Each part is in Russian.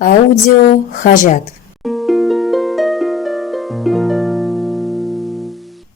Аудио хажат.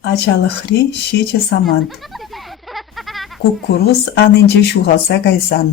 Ачалыхри щече самант. Кукуруз анынче шуғалса кайсан.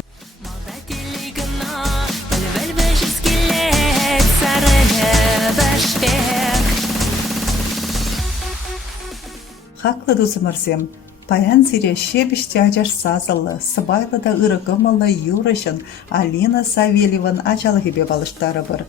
Хаклы дузымырсем. Паян зире шебіште ажаш сазылы, сыбайлы да ырығымылы юрышын Алина Савельеван ачалыхебе балыштары бір.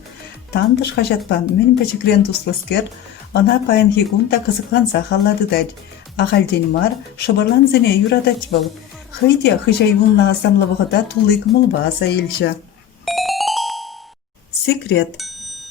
Тандыш хажатпа мен пәчікрен туслыскер, она паян хигунта қызықлан сақалады дәд. Ағалден мар, шыбырлан зіне юрадать был. Хыйде хыжайвунна азамлывығыда тулығымыл база елші. Секрет.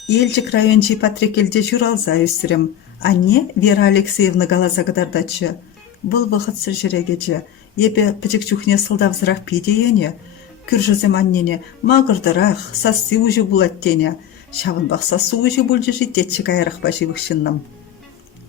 Елчик райончи патрекелде журалза үсірім. Ане Вера Алексеевна галаза кадардачы. Бұл вақытсыр жерегече, епе пічік чухне сылдавзырақ пейдейене, күржізім аннене мағырдырақ, сасы ұжы бұлаттене, шавынбақ сасы ұжы бұлжы жеттетші қайырақ баши бұқшынным.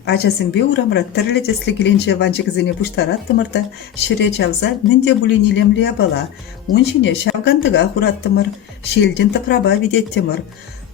Ачасын бе ұрамыра тірлі теслі келенше ванчығызыне бұштараттымырда, шыре чавза нінде бұлін илемлия бала, уншыне шавгандыға құраттымыр, шелден тапраба видеттімір.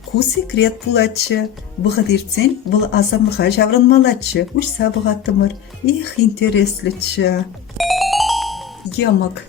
Ку секрет пулатчы, бұғадырцен бұл азамлыға жаврынмалатчы, ұшса бұғаттымыр, их интереслітчі. Емік.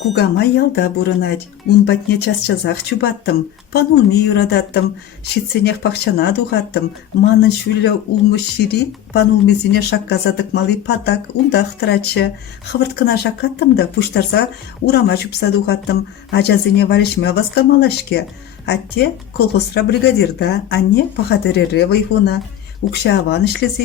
Кугама ялда бұрынад, ұн батне час-чазақ чубаттым, панулме юрадаттым, шитсенех пақчана дұғаттым, манын шүлі ұлмы шири, панулмезіне шаққазадық малы патак, ұнда ақтырачы, хывырткына шаққаттым да, пұштарса урама жүпса дұғаттым, ажазыне валішме васкамалашке. Атте колхозра бригадирда, анне пахатерере вайхуна. Укша аван ішлесе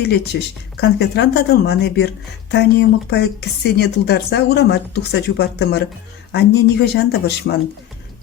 илетчіш, конфетран тадылманы бір. Тане мұқпай кіссене дылдарса урамат тұқса жубаттымыр. Анне ниғы жанда варшман.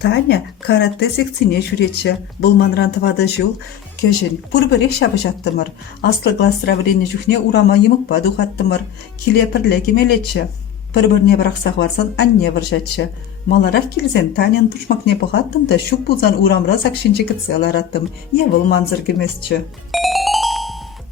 Таня каратте секцине жүретші. Бұл манран тавады жыл, кежін пұрбірек шабы жаттымыр. Аслы гластыра врене жүхне урама емықпа дұғаттымыр. Келе пірле кемелетші. Бір-бірне бірақсақ варсан анне варжатшы. Маларақ келзен Танян тұшмақне бұғаттым да шук бұлзан урамра сақшынчы кітсел араттым. Евыл манзыр кемесчі.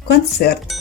Концерт.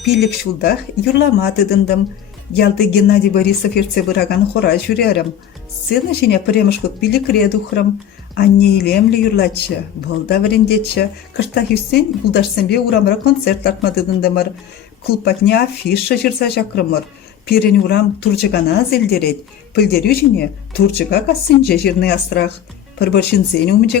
Пилік шулдах юрлама тыдындым. Ялды Геннадий Борисов ерце бұраган хора жүрерім. Сцена жіне премышқыт пилік редухрым. Анне илемлі юрлатчы, бұлда варендетчі. Кыртақ юссен бұлдашсенбе урамра концерт артмадыдындымыр. Кулпатне афиша жүрса жақрымыр. Пирен урам турчыгана зелдерет. Пілдерю жіне турчыга кассынче жирны асырақ. Пырбыршын зені умынче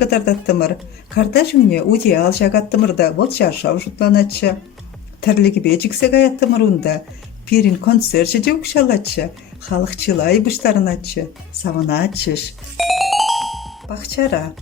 катардаттымыр. Карта жүне удеал жагаттымырда вот шаршау жұтланатчы. Тірлігі бежіксе гаяттымыр унда. Пирен концерт жеде ұқшалатчы. Халықчылай бұштарынатчы. Саванатчыш. Бақчара.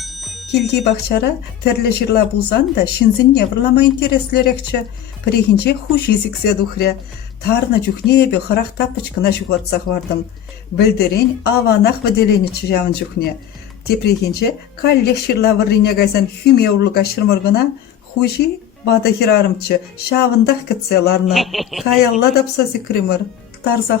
Келге бақчара тірлі жырла бұлзан да шинзін неврлама интереслерекчі. Прехінче хужизіксе дұхре. Тарна жүхне ебе қырақ таппычкына жүғатсақ вардым. Білдерен аванақ ваделенечі жауын жүхне. Тепрекенче каллех шырла варрине гайсан хүме ұрлыға шырмырғына хужи бада хирарымчы шавындақ кітселарны. Каялла дапса зікримір. Тарза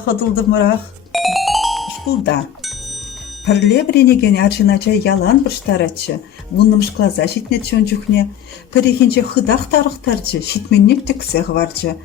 қыдылдымырақ. Шкулда. Пірле біренеген аржынача ялан бұрштаратчы. Мұнным шклаза шитнетчен жүхне. Прехенче хыдақ тарықтарчы шитменнеп түксеғ варчы.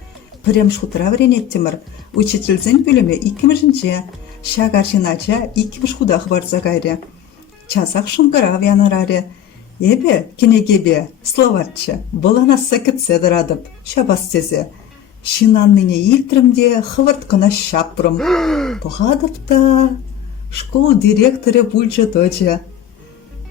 Прем шутра вренеттімір. Учительзін бөліме 2-шінче. Шагар жинача 2 худақ барза гайры. Часақ шыңғыра вяныраре. Ебе, кенегебе, словарчы. Бұл анасы кітсе дырадып. Шабас тезе. Шинанныне илтірімде хывырткына шаппырым. Бұғадып та. Школ директоры бұлчы доча.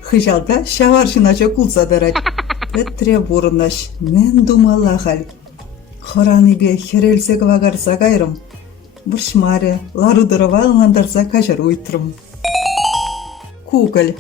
Хыжалда шавар жинача кулса дырад. Петре бұрынаш. Мен думалағал. Хораны бе херелсегі вагарса гайрым. Бұршмаре, ларудырыва ыландарса кажар ойтрым. Кугыл.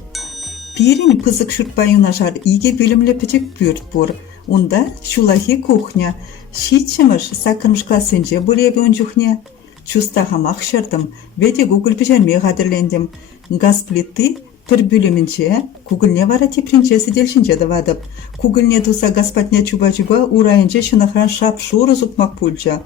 Пирин пызык шүртпайын ажар иге бөлімлі пічік бөрт бұр. Онда шулахи кухня. Шитчіміш сақымыш классенже бөлебе он жүхне. Чустаға мақшырдым. Беде Google пижарме ғадырлендім. Газ плиты пір бөлімінше, Кугылне вара тепринчесі делшінже давадып. Кугылне туса гаспатне чуба-чуба урайынче шынахран шап шуры зукмақ пульча.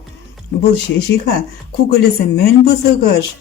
Бұл жиға Кугылесі мөн бұзығыш.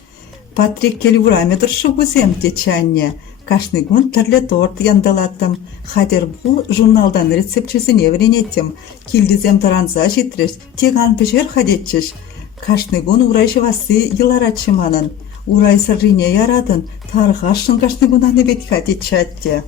Патрик кел ураме дұршы бұзем дечанне. Кашны гун тірлі торт яндалаттым. Хадер бұл журналдан рецептчесіне вренеттім. Килдізем таранза житреш, теган пішер хадетчеш. Кашны гун урайшы васы еларатшы манын. Урай сыррине ярадын, тарғашын кашны гунаны бет хадет чатте.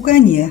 Пугане.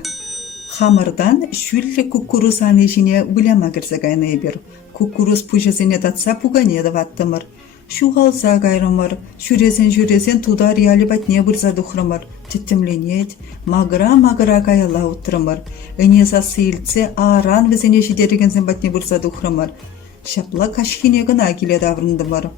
Хамырдан шүллі кукуруз аны жіне выляма кірзі гайны бер. Кукуруз пужезіне татса пугане да ваттымыр. Шуғалза гайрымыр, жүрезен туда реали батне бұрза дұхрымыр. Тіттімленет, магыра гайла ұттырымыр. Әне засы илтсе аран візіне жидерігензен батне бұрза дұхрымыр. Шапла кашхине гына келеді аврындымыр.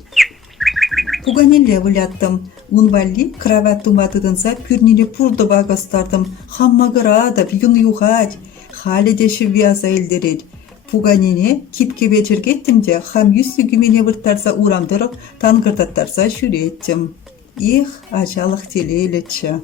Пуганелле выляттым. Унвалли кровать туматыдынса пюрнине пурды багастардым. Хаммагыра адап юн юғать. Халі деші вяза елдерет. Пуганине кипке вечергеттім де хам юстігімене вырттарса урамдырып, тангыртаттарса жүреттім. Ех, ачалық телейлетші.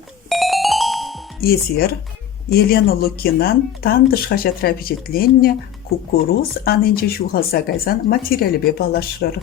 Езер, Елена Лукинан тандыш хажатра печетленне кукуруз анынче шуғалса гайзан материалібе балашырыр.